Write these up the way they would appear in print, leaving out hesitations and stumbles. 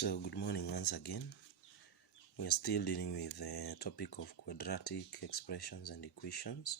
So good morning once again. We are still dealing with the topic of quadratic expressions and equations,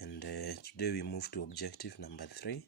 and today we move to objective number 3,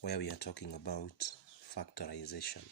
where we are talking about factorization,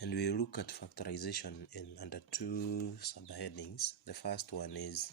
and we look at factorization under two subheadings. The first one is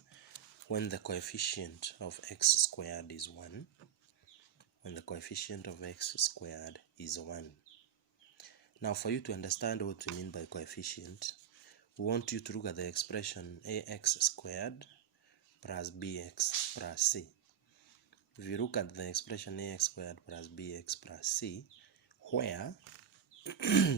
when the coefficient of x squared is 1. When the coefficient of x squared is 1. Now, for you to understand what we mean by coefficient, we want you to look at the expression ax squared plus bx plus c. If you look at the expression ax squared plus bx plus c, where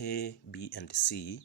a, b, and c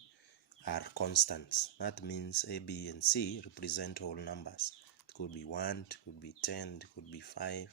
are constants, that means a, b, and c represent whole numbers. It could be 1, it could be 10, it could be 5,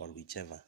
or whichever.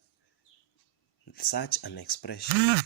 Such an expression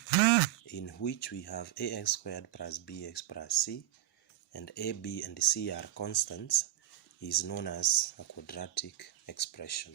in which we have ax squared plus bx plus c and a, b, and c are constants is known as a quadratic expression.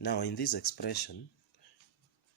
Now, in this expression,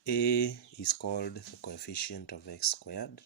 a is called the coefficient of x squared,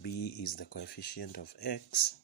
b is the coefficient of x,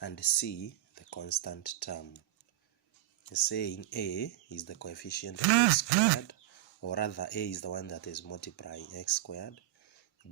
and c the constant term. Saying a is the coefficient of x squared, or rather a is the one that is multiplying x squared,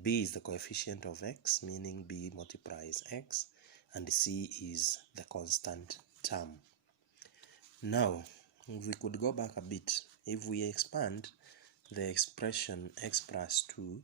b is the coefficient of x, meaning b multiplies x, and c is the constant term. Now, if we could go back a bit, if we expand the expression x plus 2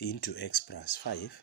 into x plus 5,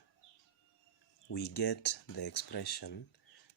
we get the expression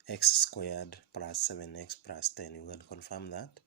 x squared plus 7x plus 10. You can confirm that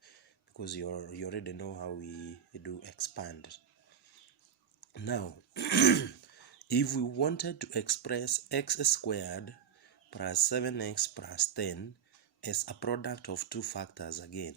because you already know how we do expand. Now, if we wanted to express x squared plus 7x plus 10 as a product of two factors again,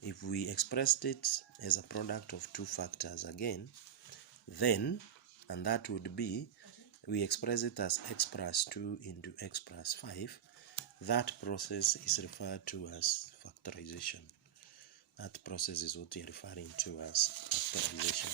if we expressed it as a product of two factors again, then, and that would be, we express it as x plus 2 into x plus 5, that process is referred to as factorization. That process is what we are referring to as factorization.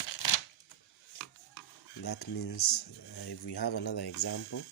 That means if we have another example,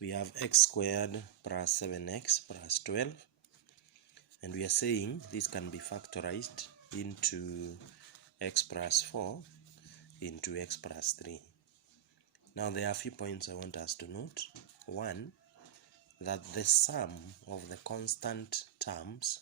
we have x squared plus 7x plus 12, and we are saying this can be factorized into x plus 4 into x plus 3. Now, there are a few points I want us to note. One, that the sum of the constant terms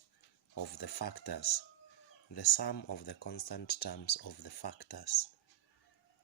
of the factors,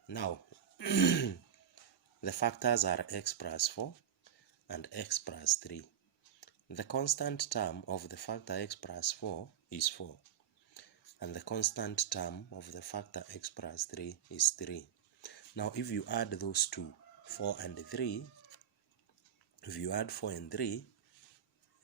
now the factors are x plus 4 and x plus 3. The constant term of the factor x plus 4 is 4, and the constant term of the factor x plus 3 is 3. Now, if you add those two, 4 and 3, if you add 4 and 3,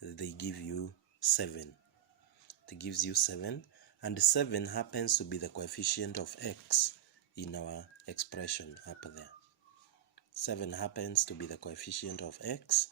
they give you 7. It gives you 7, and 7 happens to be the coefficient of x in our expression up there. 7 happens to be the coefficient of x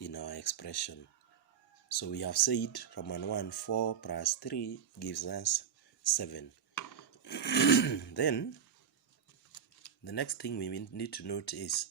in our expression. So we have said from 1, 4 plus 3 gives us 7. Then, the next thing we need to note is,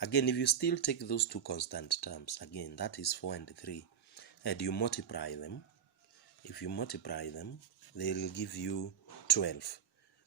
again, if you still take those two constant terms, again, that is 4 and 3, and you multiply them, if you multiply them, they will give you 12,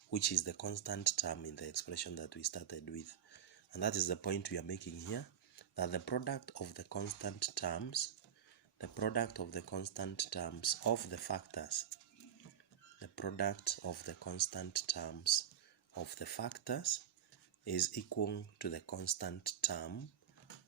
which is the constant term in the expression that we started with. And that is the point we are making here, that the product of the constant terms of the factors, is equal to the constant term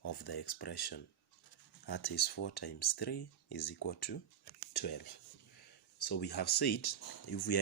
of the expression. That is 4 times 3 is equal to 12. So we have said, if we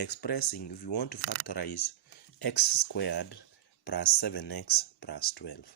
want to factorize x squared plus 7x plus 12,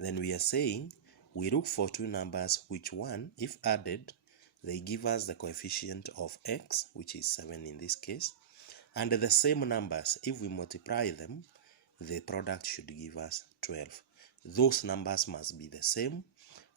then we are saying we look for two numbers which, one, if added, they give us the coefficient of x, which is 7 in this case, and the same numbers, if we multiply them, the product should give us 12. Those numbers must be the same,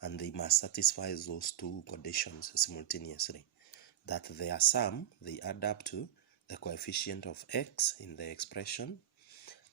and they must satisfy those two conditions simultaneously, that their sum, they add up to the coefficient of x in the expression,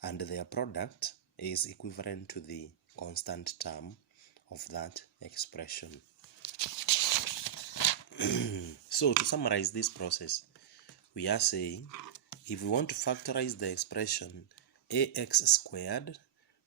and their product is equivalent to the constant term of that expression. So to summarize this process, we are saying if we want to factorize the expression ax squared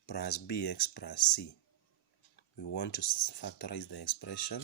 plus bx plus c, we want to factorize the expression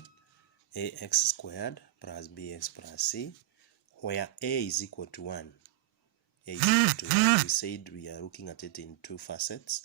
ax squared plus bx plus c, where a is equal to 1. A is equal to 1. We said we are looking at it in two facets.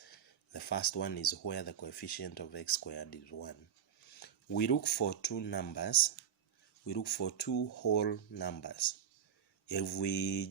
The first one is where the coefficient of x squared is 1. We look for two numbers. We look for two whole numbers. If we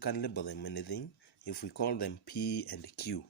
can label them anything. If we call them P and Q,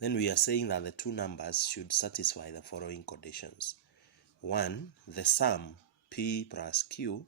then we are saying that the two numbers should satisfy the following conditions. 1, the sum P plus Q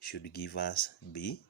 should give us B,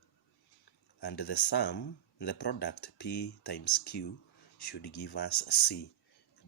and the sum, the product P times Q, should give us C.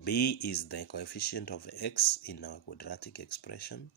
B is the coefficient of x in our quadratic expression.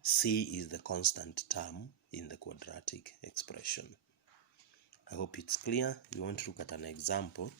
C is the constant term in the quadratic expression. I hope it's clear. We want to look at an example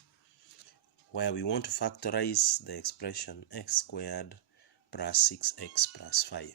where we want to factorize the expression x squared plus 6x plus 5.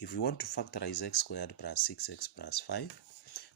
If we want to factorize x squared plus 6x plus 5,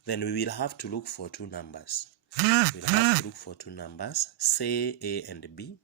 then we will have to look for two numbers. We'll have to look for two numbers, say a and b.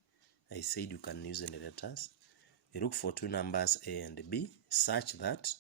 I said you can use any letters. We look for two numbers a and b such that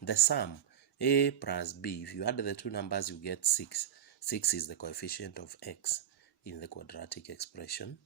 the sum a plus b, if you add the two numbers you get 6. 6 is the coefficient of x in the quadratic expression.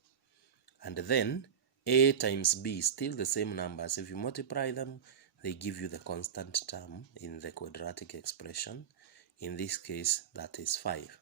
And then a times b is still the same numbers. If you multiply them, they give you the constant term in the quadratic expression. In this case, that is 5.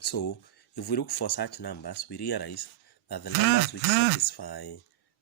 So if we look for such numbers, we realize that the numbers which satisfy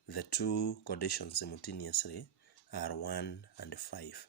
the two conditions simultaneously are 1 and 5.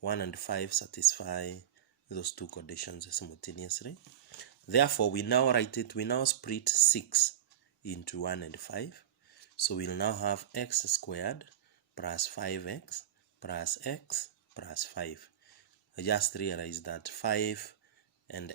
1 and 5 satisfy those two conditions simultaneously. Therefore, we now split 6 into 1 and 5. So we'll now have x squared plus 5x plus x plus 5. I just realized that 5x and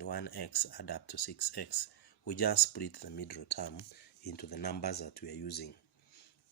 1x add up to 6x. We just split the middle term into the numbers that we are using.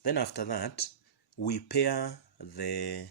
Then after that, we pair the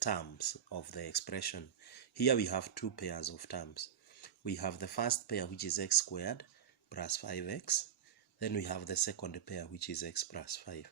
terms of the expression. Here we have two pairs of terms. We have the first pair, which is x squared plus 5x. Then we have the second pair, which is x plus 5.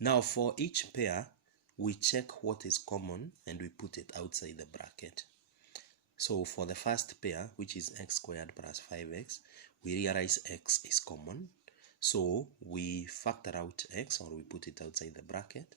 Now for each pair, we check what is common and we put it outside the bracket. So for the first pair, which is x squared plus 5x, we realize x is common. So we factor out x, or we put it outside the bracket.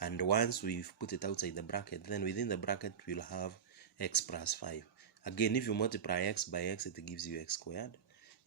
And once we've put it outside the bracket, then within the bracket we'll have x plus 5. Again, if you multiply x by x, it gives you x squared.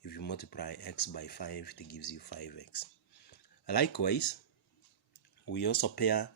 If you multiply x by 5, it gives you 5x. Likewise, we also pair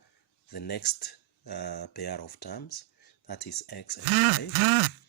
the next pair of terms, that is x and 5.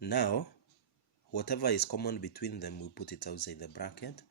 Now, whatever is common between them, we put it outside the bracket.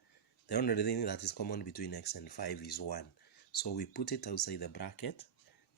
The only thing that is common between x and 5 is 1. So we put it outside the bracket,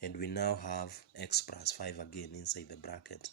and we now have x plus 5 again inside the bracket.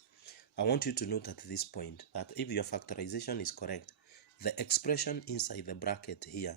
I want you to note at this point that if your factorization is correct, the expression inside the bracket here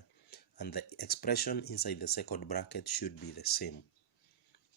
and the expression inside the second bracket should be the same.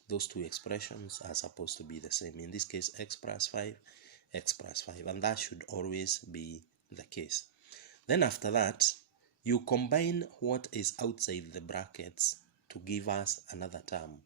Those two expressions are supposed to be the same. In this case, x plus 5, and that should always be the case. Then after that, you combine what is outside the brackets to give us another term.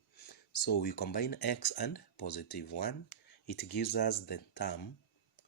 So we combine x and positive 1. It gives us the term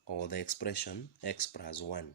or the expression x plus 1.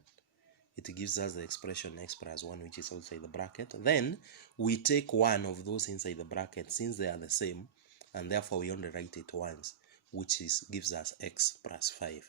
It gives us the expression x plus 1, which is outside the bracket. Then we take one of those inside the bracket since they are the same, and therefore we only write it once, which gives us x plus 5.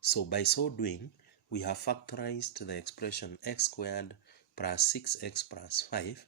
So by so doing, we have factorized the expression x squared plus 6x plus 5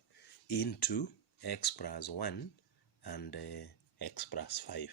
into x plus 1 and x plus 5.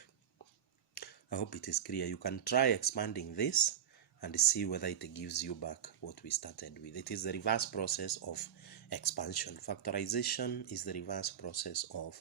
I hope it is clear. You can try expanding this and see whether it gives you back what we started with. It is the reverse process of expansion. Factorization is the reverse process of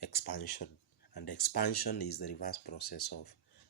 expansion, and expansion is the reverse process of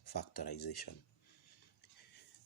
factorization.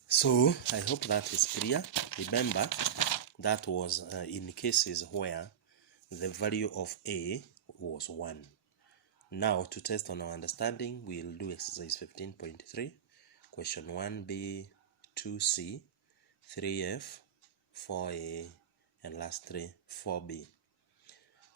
So I hope that is clear. Remember, That was in cases where the value of a was 1. Now, to test on our understanding, we'll do exercise 15.3, question 1b, 2c, 3f, 4a, and last 3, 4b.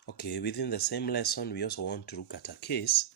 Okay, within the same lesson, we also want to look at a case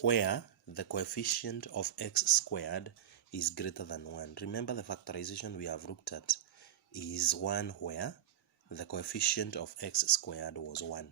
where the coefficient of x squared is greater than 1. Remember, the factorization we have looked at is one where the coefficient of x squared was 1.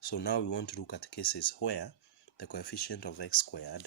So now we want to look at cases where the coefficient of x squared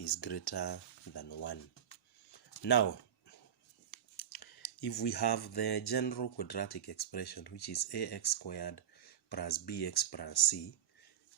is greater than 1. Now, if we have the general quadratic expression, which is ax squared plus bx plus c,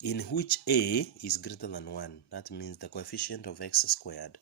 in which a is greater than 1, that means the coefficient of x squared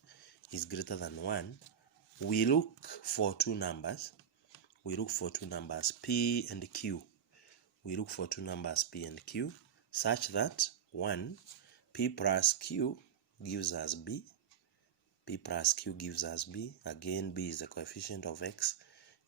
is greater than 1, we look for two numbers. We look for two numbers, p and q. We look for two numbers, p and q, such that 1, p plus q gives us b. P plus q gives us b. Again, b is the coefficient of x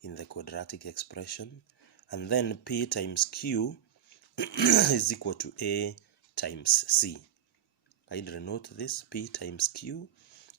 in the quadratic expression. And then p times q is equal to a times c. I denote this, p times q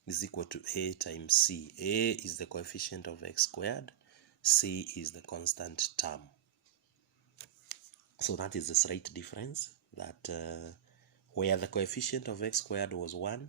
is equal to a times c. A is the coefficient of x squared, c is the constant term. So that is the slight difference, that where the coefficient of x squared was 1,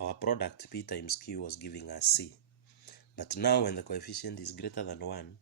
our product p times q was giving us c. But now when the coefficient is greater than 1,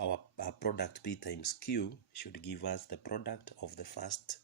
our product p times q should give us the product of the first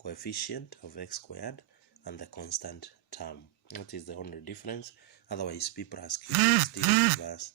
coefficient of x squared and the constant term. That is the only difference. Otherwise, p plus q should still give us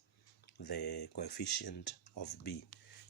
the coefficient of b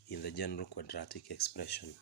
in the general quadratic expression.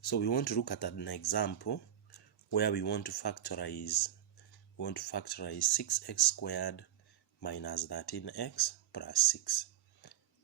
So we want to look at an example where we want to factorize 6x squared minus 13x plus 6.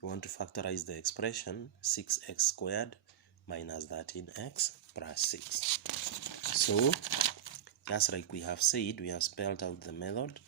We want to factorize the expression 6x squared minus 13x plus 6. So, just like we have said, we have spelled out the method.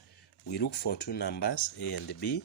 We look for two numbers, a and b.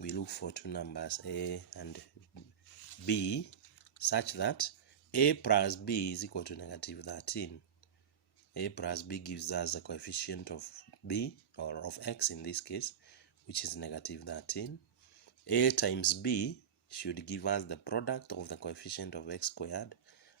We look for two numbers, a and b, such that a plus b is equal to negative 13. A plus b gives us the coefficient of b, or of x in this case, which is negative 13. A times b should give us the product of the coefficient of x squared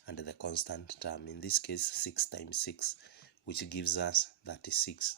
and the constant term, in this case 6 times 6, which gives us 36.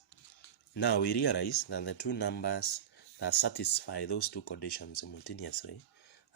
Now we realize that the two numbers that satisfy those two conditions simultaneously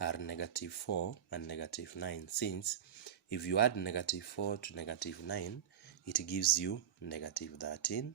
are negative 4 and negative 9, since if you add negative 4 to negative 9, it gives you negative 13.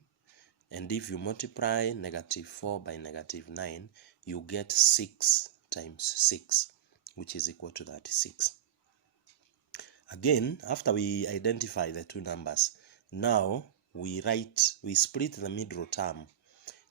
And if you multiply negative 4 by negative 9, you get 6 times 6, which is equal to 36. Again, after we identify the two numbers, now we split the middle term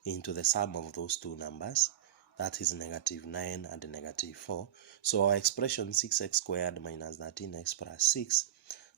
into the sum of those two numbers. That is negative 9 and negative 4. So our expression 6x squared minus 13x plus 6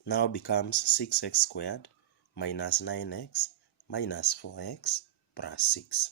now becomes 6x squared minus 9x minus 4x plus 6.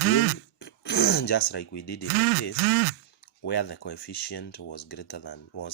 Again, just like we did in the case where the coefficient was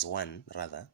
1 rather,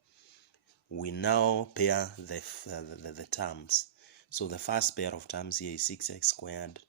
we now pair the terms. So the first pair of terms here is 6x squared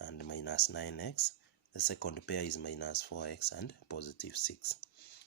and minus 9x. The second pair is minus 4x and positive 6.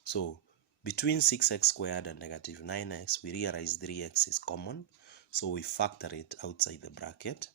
So between 6x squared and negative 9x, we realize 3x is common. So we factor it outside the bracket.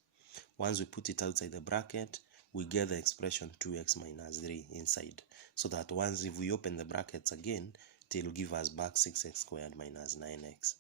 Once we put it outside the bracket, we get the expression 2x minus 3 inside. So that once if we open the brackets again, it will give us back 6x squared minus 9x.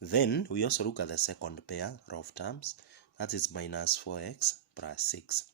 Then we also look at the second pair of terms, that is minus 4x plus 6.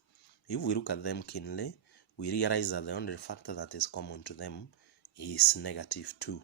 If we look at them keenly, we realize that the only factor that is common to them is negative 2.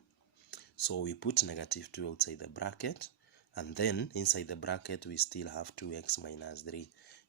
So we put negative 2 outside the bracket, and then inside the bracket we still have 2x minus 3.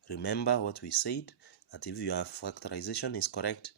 Remember what we said, that if your factorization is correct,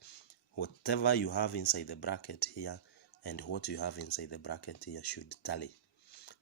whatever you have inside the bracket here and what you have inside the bracket here should tally.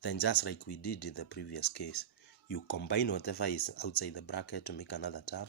Then just like we did in the previous case, you combine whatever is outside the bracket to make another term.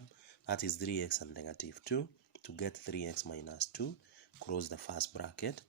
That is 3x and negative 2 to get 3x minus 2. close the first bracket.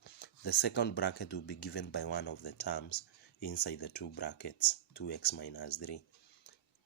The second bracket will be given by one of the terms inside the two brackets, 2x minus 3,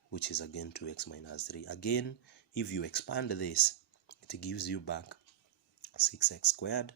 which is again 2x minus 3. Again, if you expand this, it gives you back 6x squared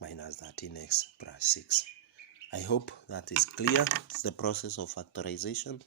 minus 13x plus 6. I hope that is clear. It's the process of factorization,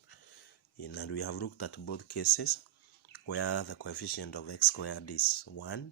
and we have looked at both cases where the coefficient of x squared is 1,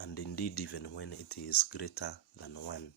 and indeed even when it is greater than 1.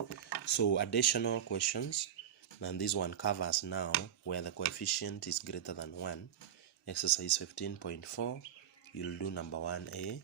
So additional questions, and this one covers now where the coefficient is greater than 1. Exercise 15.4, you'll do number 1a,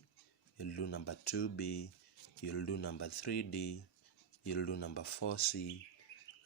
you'll do number 2b, you'll do number 3d, you'll do number 4c,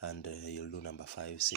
and you'll do number 5c.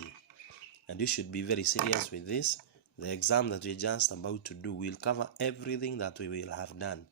And you should be very serious with this. The exam that we're just about to do will cover everything that we will have done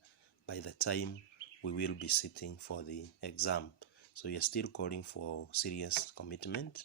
by the time we will be sitting for the exam. So you're still calling for serious commitment.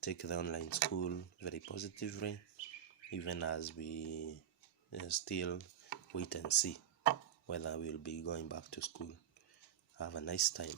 Take the online school very positively, even as we still wait and see whether we'll be going back to school. Have a nice time.